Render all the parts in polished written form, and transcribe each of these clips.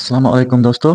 अस्सलाम वालेकुम दोस्तों।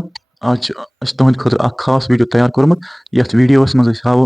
आज तुहंद खुद अख खास वीडियो तैयार कोरमुत। यथ वीडियोस मज हावो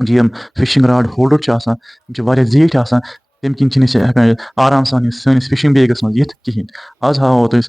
जी हम फिशिंग रॉड होल्डर जीठ तम किन हेकान आराम सान सैनिस फिशिंग बैगस मज यिथ कहें। आज हावो तुम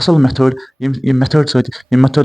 असल मेथड मेथड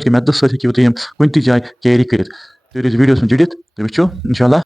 के मेथड सत हेकु तुम कुन त जाय कैरी कर। तुम रोज वीडियोस में जुड़ित तुम वो इंशाल्लाह।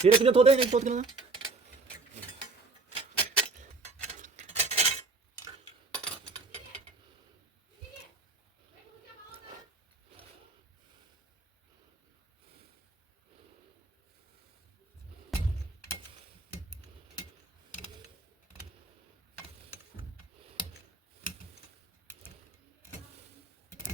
Tira aqui todo aí, todo aqui.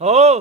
Oh!